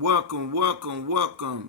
Welcome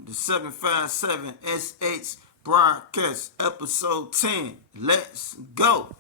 to 757 SH Broadcast Episode 10. Let's go.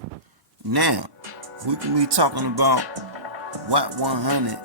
Now, we can be talking about YFN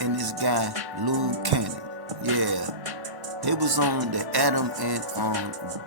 and this guy, LUCCI. Yeah, they was on the Adam and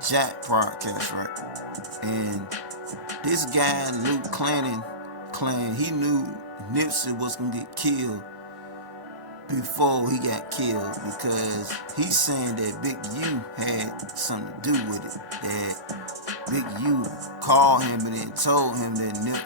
Jack podcast, right? And this guy, LUCCI, claimed he knew Nipsey was going to get killed before he got killed because he's saying that Big U had something to do with it. That Big U called him and then told him that Nip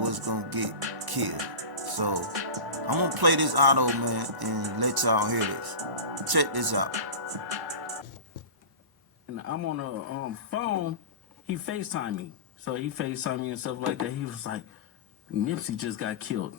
was gonna get killed. So I'm gonna play this audio, man, and let y'all hear this. Check this out. And I'm on a phone. He FaceTimed me, so he FaceTimed me and stuff like that. He was like, "Nipsey just got killed."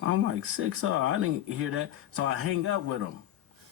I'm like, 6 I didn't hear that. So I hang up with him.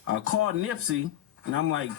I called Nipsey, and I'm like,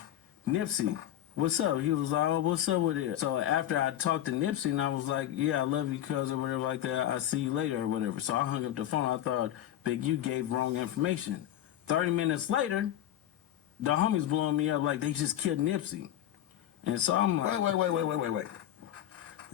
"Nipsey, what's up?" He was like, "Oh, what's up with it?" So after I talked to Nipsey, and I was like, "Yeah, I love you, cuz," or whatever like that. "I'll see you later," or whatever. So I hung up the phone. I thought Big U gave wrong information. 30 minutes later, the homies blowing me up like they just killed Nipsey. And so I'm like... Wait.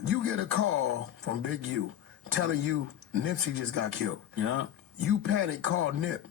You get a call from Big U telling you Nipsey just got killed. Yeah. You panic, call Nip.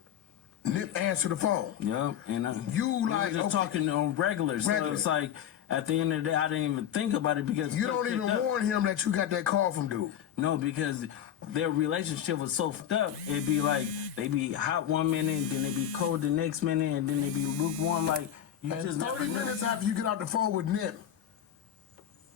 Nip answer the phone. Yeah. And you like just talking on regular. So it's like at the end of the day, I didn't even think about it because you don't even warn him that you got that call from dude. No, because their relationship was so fucked up. It'd be like they be hot one minute, then they be cold the next minute, and then they be lukewarm. Like you and just 30 minutes after you get off the phone with Nip,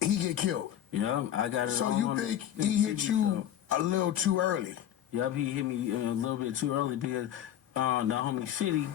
he get killed. Yeah, I got it. So you think he hit you a little too early? Yep, he hit me a little bit too early because the homie Shitty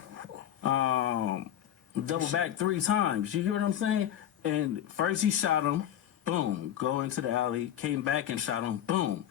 double back 3 times. You hear what I'm saying? And first he shot him, boom, go into the alley, came back and shot him, boom.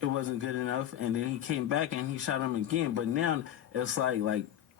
It wasn't good enough, and then he came back and he shot him again. But now it's like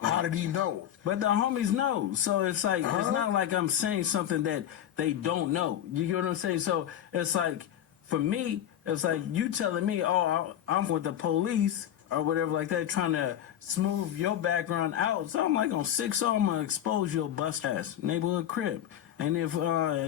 how did he know? But the homies know. So it's like, it's not like I'm saying something that they don't know. You get what I'm saying? So it's like, for me, it's like you telling me, "Oh, I'm with the police," or whatever like that, trying to smooth your background out. So I'm like, on 6 I'm going to expose your bust ass neighborhood crib. And if a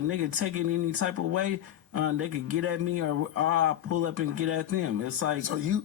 nigga take it any type of way, they could get at me or I'll pull up and get at them. It's like... So you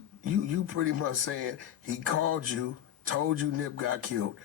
pretty much saying he called you, told you Nip got killed.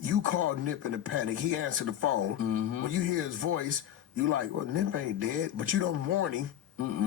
You called Nip in a panic. He answered the phone. Mm-hmm. When you hear his voice, you like, well, Nip ain't dead. But you don't warn him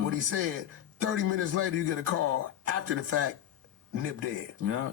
what he said. 30 minutes later, you get a call after the fact, Nip dead. Yeah.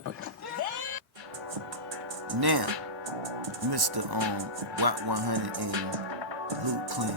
Now, Mr. YFN and LUCCI.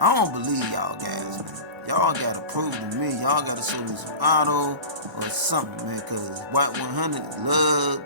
I don't believe y'all guys, man. Y'all gotta prove to me. Y'all gotta show me some auto or something, man. Cause YFN love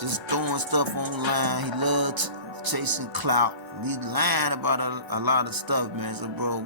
just throwing stuff online. He loves chasing clout. He lying about a lot of stuff, man. So, bro,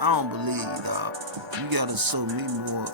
I don't believe you, dog. You gotta show me more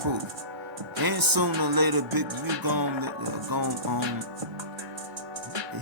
proof. And sooner or later, Big U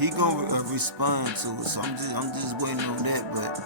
he gonna respond to it. So I'm just waiting on that. But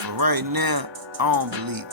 for right now, I don't believe it.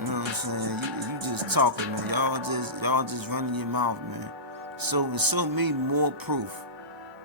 You know what I'm saying? You just talking, man. Y'all just running your mouth, man. So show me more proof.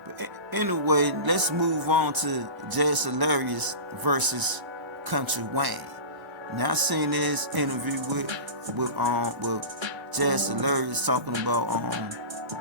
But anyway, let's move on to JESS Hilarious versus Country Wayne. Now I seen this interview with JESS Hilarious talking about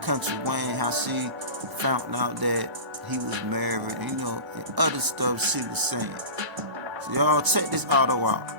Country Wayne, how she found out that he was married, and other stuff she was saying. So y'all check this audio out.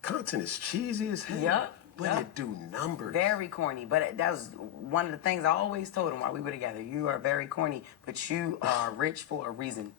Content is cheesy as hell. Yep. But it do numbers. Very corny. But that was one of the things I always told him while we were together. You are very corny, but you are rich for a reason.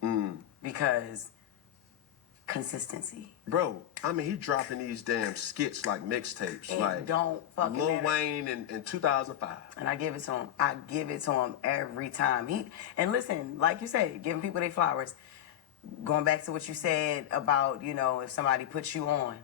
Because consistency. Bro, I mean, he dropping these damn skits like mixtapes. It like don't fucking Lil matter. Wayne in 2005. And I give it to him. I give it to him every time. And listen, like you said, giving people their flowers. Going back to what you said about, if somebody puts you on.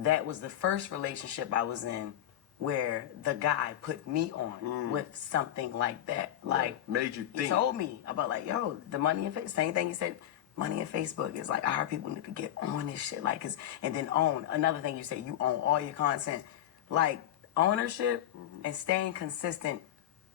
That was the first relationship I was in where the guy put me on with something like that. Like, made you think. He told me about like, yo, the money in Facebook. Same thing he said, money in Facebook is like, our people need to get on this shit. Like, and then own. Another thing you say, you own all your content. Like, ownership and staying consistent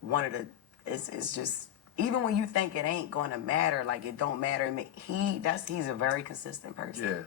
one of the, it's just, even when you think it ain't gonna matter, like it don't matter, he's a very consistent person. Yeah.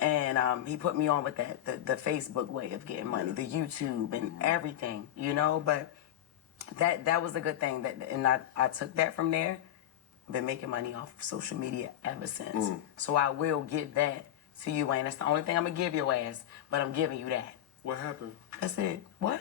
And he put me on with that, the Facebook way of getting money, the YouTube and everything, you know, but that was a good thing, and I took that from there. Been making money off of social media ever since. So I will give that to you, Wayne. That's the only thing I'm gonna give your ass, but I'm giving you that. What happened? That's it. What?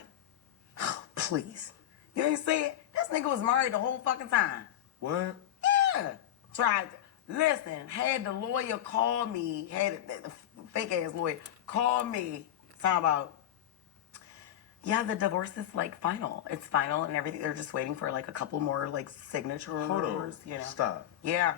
Oh, please. You ain't see it? This nigga was married the whole fucking time. What? Yeah. Tried to. Listen, had the lawyer call me, had the fake ass lawyer call me, talking about, yeah, the divorce is like final. It's final and everything. They're just waiting for like a couple more like signatures. Hold on. You know. Stop. Yeah.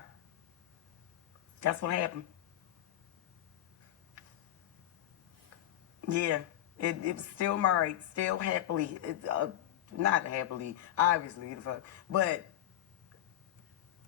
That's what happened. Yeah. It was still married, still happily. Not happily, obviously, the fuck. But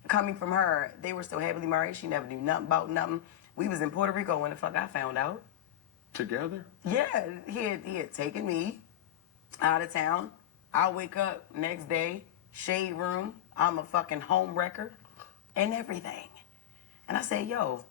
coming from her, they were still happily married. She never knew nothing about nothing. We was in Puerto Rico when the fuck I found out. Together? Yeah, he had taken me out of town. I wake up next day, shade room. I'm a fucking home wrecker and everything. And I say, yo,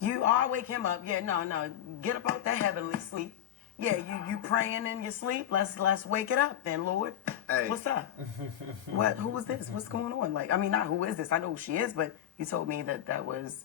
I wake him up. Yeah, no, get up out that heavenly sleep. Yeah, you praying in your sleep. Let's wake it up then, Lord. Hey. What's up? What? Who is this? What's going on? Like, I mean, not who is this? I know who she is, but you told me that was,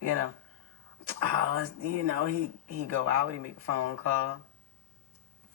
you know. You know, he go out, he make a phone call.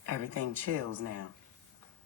Everything chills now.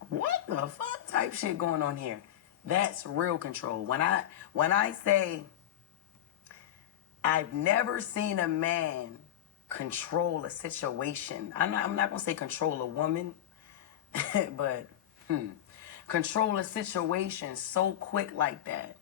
What the fuck type shit going on here? That's real control. When I say I've never seen a man control a situation. I'm not gonna say control a woman, but control a situation so quick like that.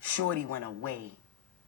Shorty went away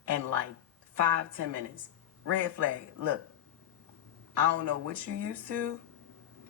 in like 5-10 minutes. Red flag. Look, I don't know what you used to,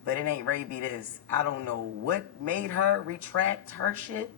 but it ain't ready to be this. I don't know what made her retract her shit.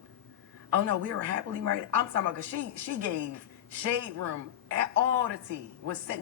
Oh no, we were happily married. I'm talking about because she gave shade room at all the tea.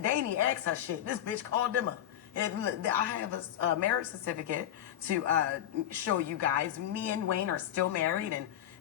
Danny asked her shit. This bitch called them up. And look, I have a marriage certificate to show you guys. Me and Wayne are still married,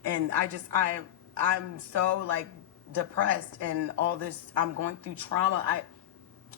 and I'm so like depressed and all this. I'm going through trauma.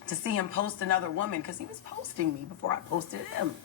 To see him post another woman because he was posting me before I posted him.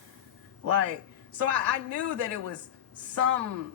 Like, so I knew that it was some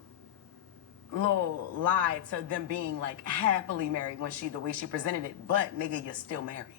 little lie to them being like happily married when the way she presented it. But nigga, you're still married.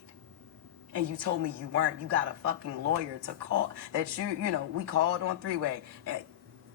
And you told me you weren't. You got a fucking lawyer to call that you know, we called on three-way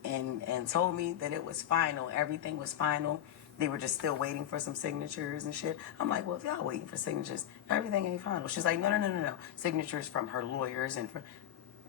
and told me that it was final. Everything was final. They were just still waiting for some signatures and shit. I'm like, well, if y'all waiting for signatures, everything ain't final. She's like, no. Signatures from her lawyers and from...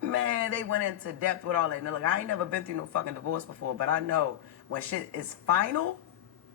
Man, they went into depth with all that. And look, I ain't never been through no fucking divorce before, but I know when shit is final,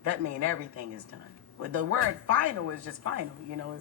that means everything is done. But the word final is just final, you know,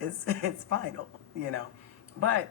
it's final, you know. But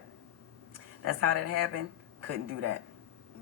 that's how that happened. Couldn't do that.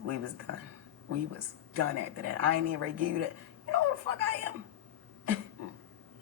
We was done. We was done after that. I ain't even ready to give you that. You know who the fuck I am.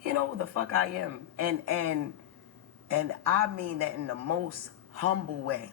You know who the fuck I am. And I mean that in the most humble way.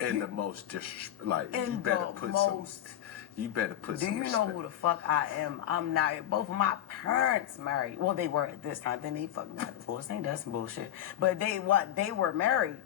In the most disrespect, like, In you better the put most... you better put Do some you respect. know who the fuck I am? I'm not. Both of my parents married. Well, they were at this time. Then they fucking got divorced. Ain't that some bullshit? But they were married.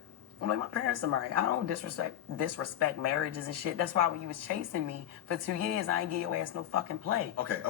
I'm like, my parents are married. I don't disrespect marriages and shit. That's why when you was chasing me for 2 years, I ain't give your ass no fucking play. Okay.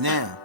Now,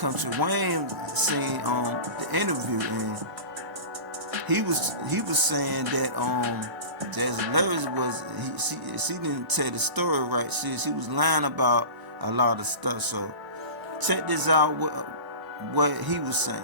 Country Wayne seen the interview, and he was saying that Jazz Levis she didn't tell the story right. She was lying about a lot of stuff. So check this out. What he was saying.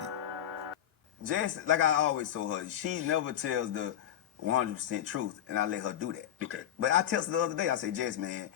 Jess, like I always told her, she never tells the 100% truth, and I let her do that. Okay. But I tell her the other day, I say, Jess, man,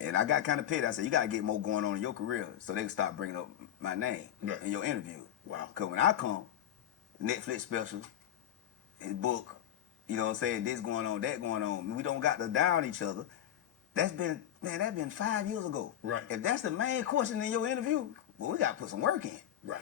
and I got kind of petty. I said, you got to get more going on in your career so they can start bringing up my name in your interview. Wow. Because when I come, Netflix special, his book, you know what I'm saying, this going on, that going on. We don't got to down each other. That's been 5 years ago. Right. If that's the main question in your interview, well, we got to put some work in. Right.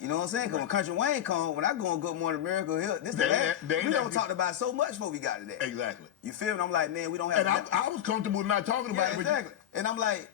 You know what I'm saying? Because when Country Wayne come, when I go on Good Morning America, we don't talk about so much before we got to that. Exactly. You feel me? I'm like, man, we don't have. And I was comfortable not talking about it. Exactly. And I'm like,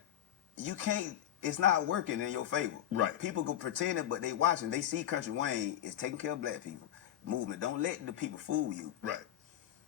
you can't. It's not working in your favor. Right. People go pretending, but they watching. They see Country Wayne is taking care of black people. Movement. Don't let the people fool you. Right.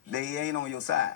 They ain't on your side.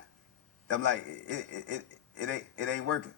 I'm like, it ain't working.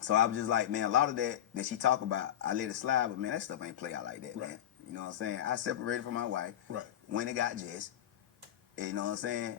So I was just like, man, a lot of that she talk about, I let it slide, but man, that stuff ain't play out like that, man. You know what I'm saying? I separated from my wife. Right. When it got JESS. You know what I'm saying?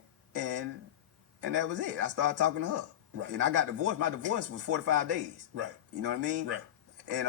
And that was it. I started talking to her. Right. And I got divorced. My divorce was 45 days. Right. You know what I mean? Right. And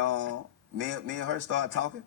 me and her started talking.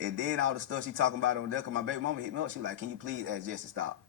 And then all the stuff she talking about on there, 'cause my baby mama hit me up. She was like, can you please ask Jess to stop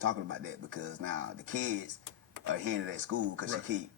talking about that? Because now the kids are hearing it at school because she keep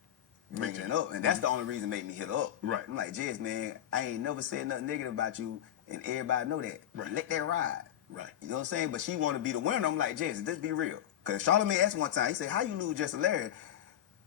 bringing it up. And that's the only reason made me hit her up. Right. I'm like, Jess, man, I ain't never said nothing negative about you, and everybody know that. Right. Let that ride. Right. You know what I'm saying? But she want to be the winner. I'm like, Jess, just be real. Because Charlamagne asked one time, he said, how you lose Jess Larry?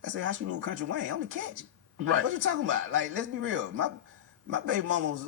I said, how she lose Country Wayne? I'm the catch. Right. What you talking about? Like, let's be real. My baby mamas,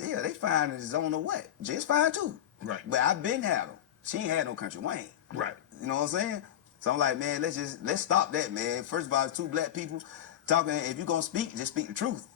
yeah, they fine as I don't know what. Jess fine too. Right. But I been had them. She ain't had no Country Wayne. Right. You know what I'm saying? So I'm like, man, let's stop that, man. First of all, it's two black people talking. If you gonna speak, just speak the truth.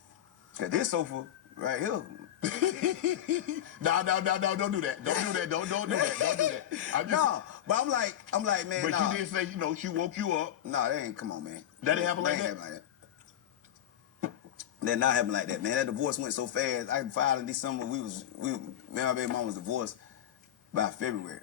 Cause this sofa right here. No, don't do that. Don't do that. Don't do that. Don't do that. No, but I'm like, man. But nah. you did say, she woke you up. No, that ain't. Come on, man. That didn't happen like ain't that? happen like that. That not happen like that, man. That divorce went so fast. I filed in December. Me and my baby mom was divorced by February.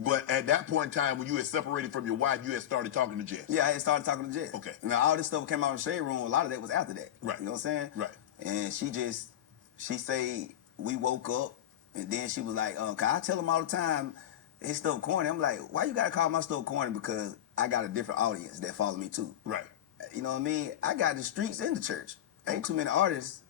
But at that point in time, when you had separated from your wife, you had started talking to Jess. Yeah, I had started talking to Jess. Okay. Now, all this stuff came out in the shade room. A lot of that was after that. Right. You know what I'm saying? Right. And she say we woke up, and then she was like, 'cause I tell them all the time, his stuff corny. I'm like, why you gotta call my stuff corny? Because I got a different audience that follow me too. Right. You know what I mean? I got the streets in the church. Ain't too many artists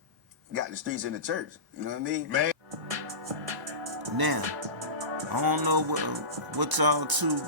got the streets in the church. You know what I mean? Man. Now, I don't know what y'all two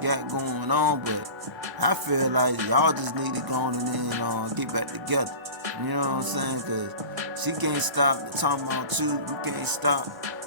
got going on, but I feel like y'all just need to go on and get back together. You know what I'm saying? Because she can't stop talking about you. You can't stop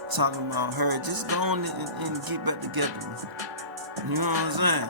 talking about her. Just go on and get back together, man. You know what I'm saying?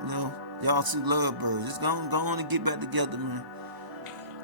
You know, y'all two lovebirds. Just go on and get back together, man.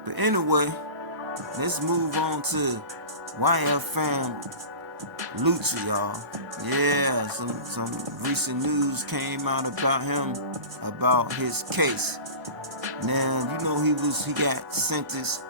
But anyway, let's move on to YFN LUCCI, y'all. Yeah, some recent news came out about him, about his case. Now, you know he got sentenced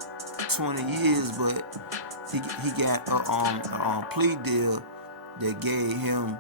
20 years, but he got a plea deal that gave him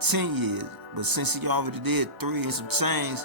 10 years. But since he already did 3 and some change,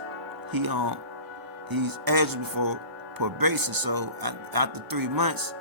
he's eligible for probation. So after 3 months,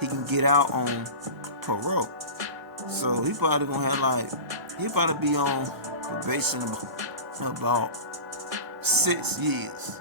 he can get out on parole. So he probably gonna have he probably be on probation about 6 years.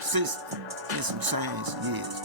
6 and some change years.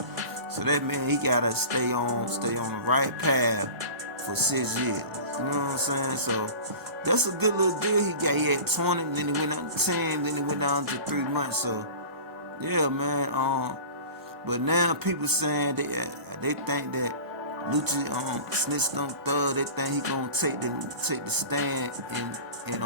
So that means he gotta stay on the right path for 6 years. You know what I'm saying? So that's a good little deal he got. He had 20, then he went down to 10, then he went down to 3 months. So yeah, man. But now people saying they think that LUCCI snitched on Thug. They think he gonna take the stand in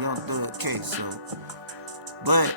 Young Thug case. So, but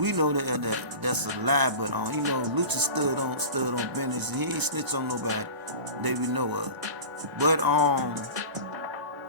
we know that's a lie. But you know, LUCCI stood on business. He ain't snitch on nobody that we know of. But I'm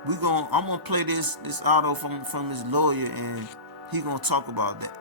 gonna play this audio from his lawyer, and he gonna talk about that.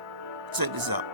Check this out.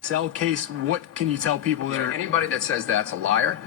Cell case, what can you tell people that are... Anybody that says that's a liar,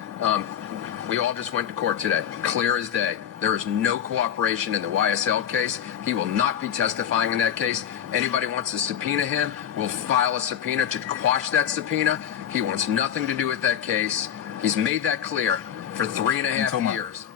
we all just went to court today, clear as day. There is no cooperation in the YSL case. He will not be testifying in that case. Anybody wants to subpoena him, we'll file a subpoena to quash that subpoena. He wants nothing to do with that case. He's made that clear for 3.5 years.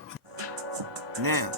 Now,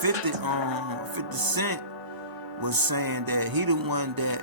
50 Cent was saying that he the one that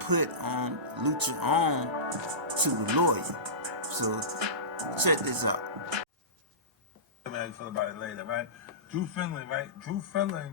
put LUCCI on to the lawyer. So check this out. How you feel about it later, right? Drew Finley, right? Drew Finley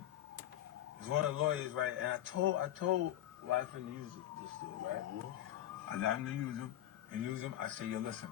is one of the lawyers, right? And I told YFN to use this dude, right? I got him to use him. I said, yo, listen,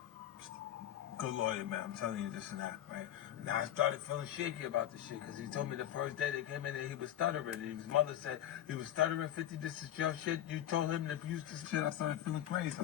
good lawyer, man. I'm telling you this and that, right? Now I started feeling shaky about the shit because he told me the first day they came in there he was stuttering. His mother said he was stuttering 50. This is your shit. You told him to use this shit. I started feeling crazy.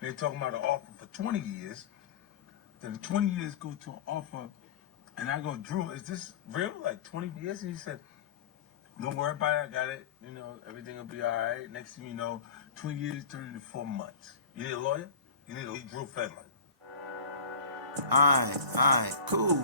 They're talking about an offer for 20 years. Then the 20 years go to an offer, and I go, Drew, is this real? Like 20 years? And he said, don't worry about it. I got it. You know, everything will be all right. Next thing you know, 2 years turned into 4 months. You need a lawyer? You need a Drew Finley. Alright, cool.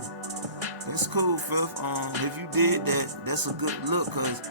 It's cool, Fifth. If you did that, that's a good look, cause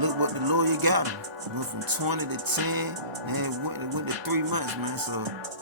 look what the lawyer got him. Went from 20 to 10, and went to 3 months, man. So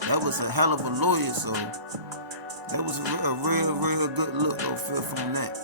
that was a hell of a lawyer. So that was a real good look, though, Fifth, on that.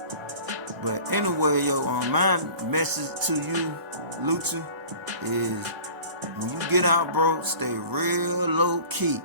But anyway, yo, my message to you, LUCCI, is when you get out, bro, stay real low key.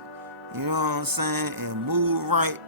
You know what I'm saying? And move right.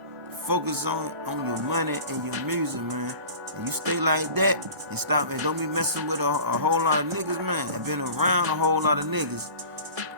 Focus on your money and your music, man. And you stay like that and stop and don't be messing with a whole lot of niggas, man. And been around a whole lot of niggas.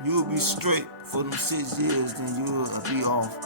You'll be straight for them 6 years, then you'll be off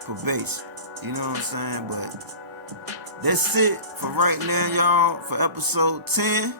for base. You know what I'm saying? But that's it for right now, y'all. For episode 10.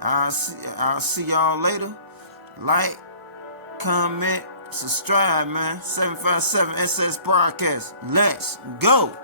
I'll see y'all later. Like, comment, subscribe, man. 757 SS Broadcast. Let's go.